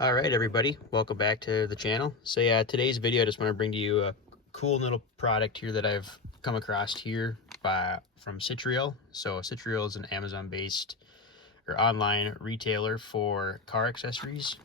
All right, everybody, welcome back to the channel. So yeah, today's video, I just want to bring to you a cool little product here that I've come across here from Citreal. So Citreal is an Amazon-based or online retailer for car accessories.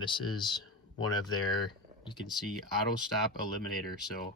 This is one of their, you can see, auto stop eliminator. So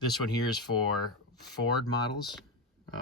this one here is for Ford models.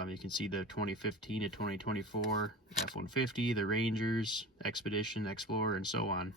You can see the 2015 to 2024 F150, the Rangers, Expedition, Explorer, and so on.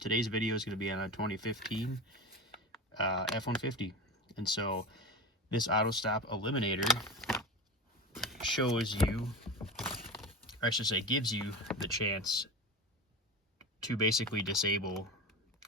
Today's video is going to be on a 2015 F150. And so this auto stop eliminator shows you, or I should say gives you the chance to basically disable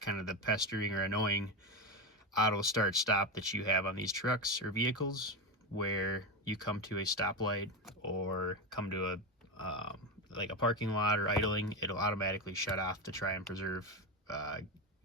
kind of the pestering or annoying auto start stop that you have on these trucks or vehicles, where you come to a stoplight or come to a like a parking lot or idling, it'll automatically shut off to try and preserve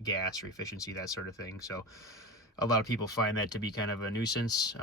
gas or efficiency, that sort of thing. So a lot of people find that to be kind of a nuisance.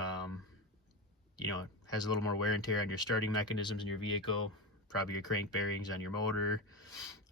You know, it has a little more wear and tear on your starting mechanisms in your vehicle, probably your crank bearings on your motor,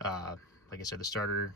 like I said, the starter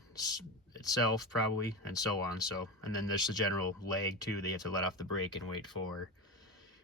itself probably, and so on. So, and then there's the general lag too. They have to let off the brake and wait for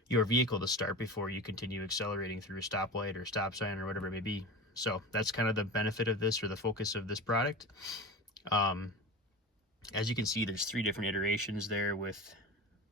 your vehicle to start before you continue accelerating through a stoplight or stop sign or whatever it may be. So that's kind of the benefit of this, or the focus of this product. As you can see, there's 3 different iterations there with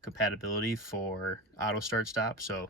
compatibility for auto start stop. So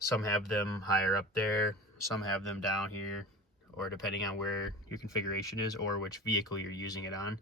some have them higher up there, some have them down here, or depending on where your configuration is or which vehicle you're using it on.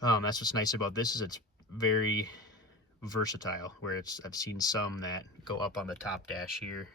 That's what's nice about this, is it's very versatile, where I've seen some that go up on the top dash here,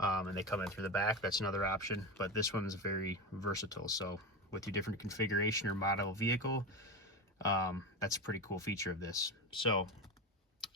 and they come in through the back. That's another option, but this one's very versatile. So with your different configuration or model vehicle, that's a pretty cool feature of this. So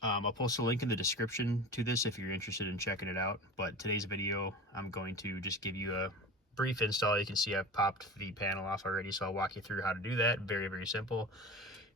I'll post a link in the description to this if you're interested in checking it out. But today's video, I'm going to just give you a brief install. You can see I've popped the panel off already, so I'll walk you through how to do that. Very, very simple.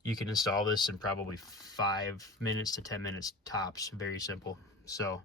You can install this in probably 5 minutes to 10 minutes tops. Very simple. So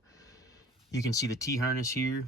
you can see the T-harness here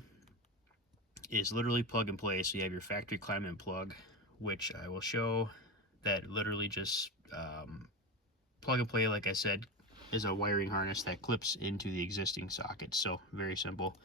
is literally plug and play. So you have your factory climate plug, which I will show, that literally just plug and play, like I said, is a wiring harness that clips into the existing socket. So very simple.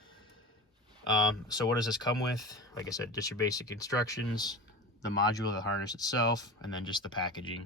So what does this come with? Like I said, just your basic instructions, the module of the harness itself, and then just the packaging.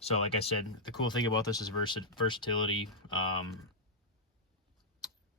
So like I said, the cool thing about this is versatility.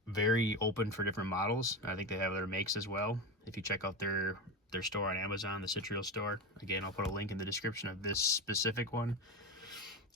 Very open for different models. I think they have other makes as well. If you check out their store on Amazon, the Citreal store, again, I'll put a link in the description of this specific one.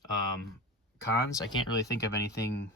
Cons, I can't really think of anything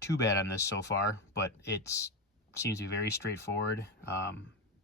too bad on this so far, but it seems to be very straightforward.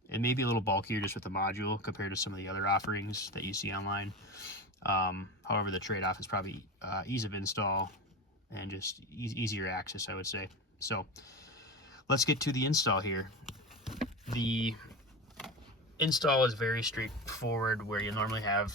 It may be a little bulkier just with the module compared to some of the other offerings that you see online. However, the trade-off is probably ease of install and just easier access, I would say. So let's get to the install here. The install is very straightforward, where you normally have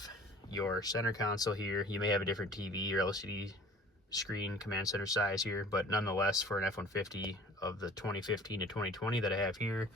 your center console here. You may have a different TV or LCD screen command center size here, but nonetheless, for an F-150 of the 2015 to 2020 that I have here,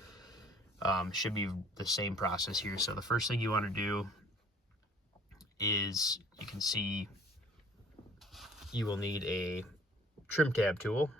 should be the same process here. So the first thing you want to do is, you can see you will need a trim tab tool.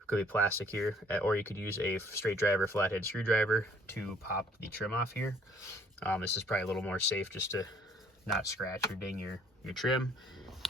It could be plastic here, or you could use a straight driver flathead screwdriver to pop the trim off here. This is probably a little more safe, just to not scratch or ding your trim.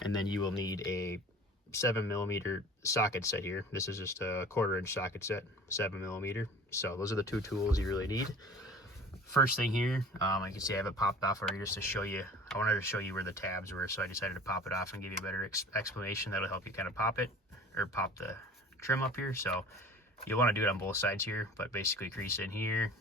And then you will need a 7mm socket set here. This is just a 1/4 inch socket set, 7mm. So those are the 2 tools you really need. First thing here, I can see I have it popped off already, just to show you. I wanted to show you where the tabs were, so I decided to pop it off and give you a better explanation. That'll help you kind of pop it, or pop the trim up here. So you'll want to do it on both sides here, but basically crease in here,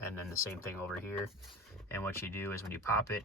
and then the same thing over here. And what you do is, when you pop it,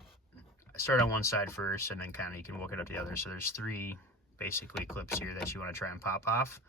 start on one side first, and then kind of you can work it up to the other. So there's 3 basically clips here that you want to try and pop off.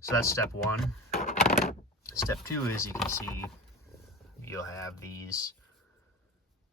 So that's step 1. Step 2 is, you can see you'll have these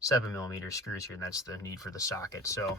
7mm screws here, and that's the need for the socket. So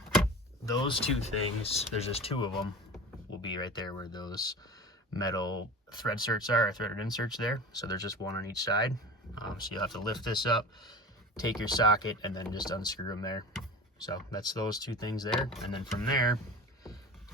those 2 things, there's just 2 of them, will be right there where those metal thread inserts are, or threaded inserts there. So there's just 1 on each side. So you'll have to lift this up, take your socket and then just unscrew them there. So that's those two things there, and then from there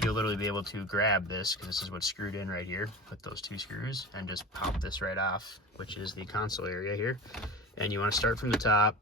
you'll literally be able to grab this, because this is what's screwed in right here with those two screws, and just pop this right off, which is the console area here. And you want to start from the top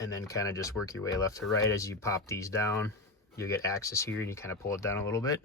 and then kind of just work your way left to right. As you pop these down, you'll get access here, and you kind of pull it down a little bit,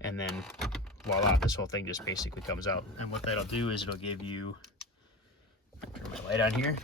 and then voila, this whole thing just basically comes out. And what that'll do is it'll give you, turn my light on here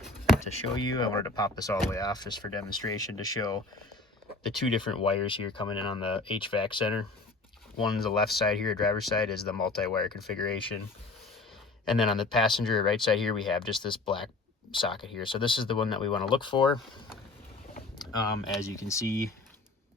to show you. I wanted to pop this all the way off just for demonstration to show the two different wires here coming in on the HVAC center. One on the left side here, driver's side, is the multi-wire configuration. And then on the passenger right side here, we have just this black socket here. So this is the one that we want to look for. As you can see,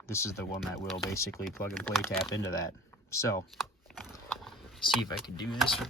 this is the one that will basically plug and play tap into that. So see if I can do this with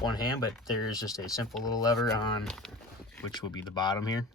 one hand, but there's just a simple little lever on, which will be the bottom here.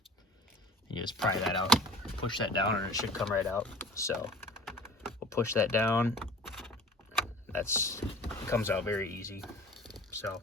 And you just pry that out, push that down, and it should come right out. So we'll push that down. Comes out very easy. So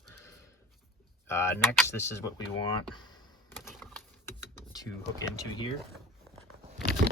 next, this is what we want to hook into here. Get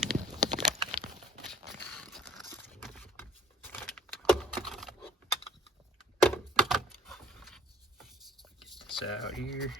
this out here.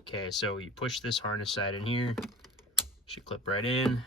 Okay, so you push this harness side in here, should clip right in.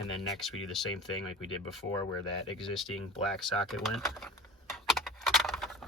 And then next we do the same thing like we did before, where that existing black socket went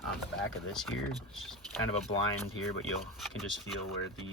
on the back of this here. It's kind of a blind here, but you can just feel where the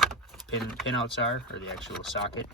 pinouts are, or the actual socket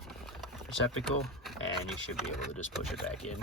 receptacle, and you should be able to just push it back in.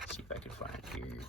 Let's see if I can find it here.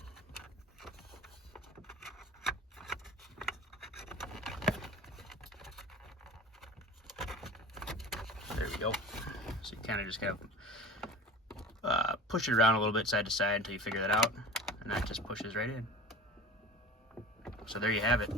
There we go. So you kind of just have push it around a little bit side to side until you figure that out, and that just pushes right in. So there you have it.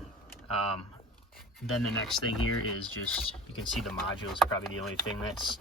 Then the next thing here is just, you can see the module is probably the only thing that's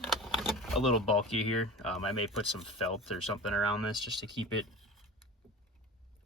a little bulky here. I may put some felt or something around this just to keep it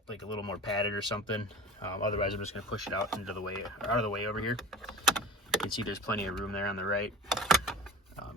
like a little more padded or something. Otherwise I'm just going to push it out out of the way over here. You can see there's plenty of room there on the right.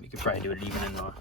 You could probably do it even in the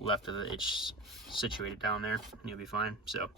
left of it. It's situated down there, and you'll be fine. So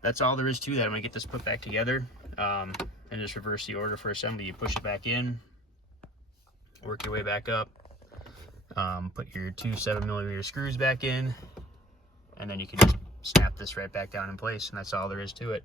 that's all there is to that. I'm gonna get this put back together, and just reverse the order for assembly. You push it back in, work your way back up, put your two 7mm screws back in, and then you can just snap this right back down in place, and that's all there is to it.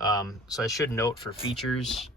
So I should note for features,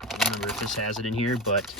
I don't remember if this has it in here, but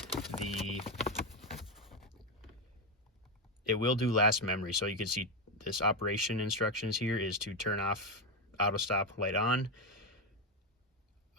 it will do last memory. So you can see this operation instructions here is to turn off auto stop light on.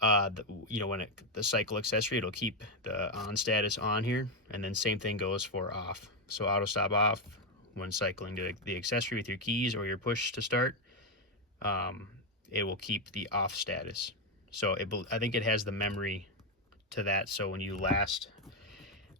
When the cycle accessory, it'll keep the on status on here, and then same thing goes for off. So auto stop off when cycling to the accessory with your keys or your push to start. It will keep the off status. So I think it has the memory to that. So when you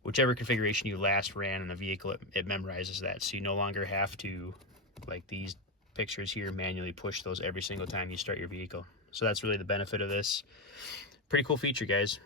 whichever configuration you last ran in the vehicle, it memorizes that. So you no longer have to, like these pictures here, manually push those every single time you start your vehicle. So that's really the benefit of this. Pretty cool feature, guys.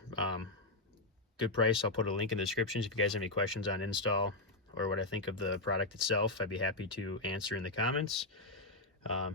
Good price. I'll put a link in the descriptions if you guys have any questions on install or what I think of the product itself. I'd be happy to answer in the comments.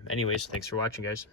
Anyways, thanks for watching, guys.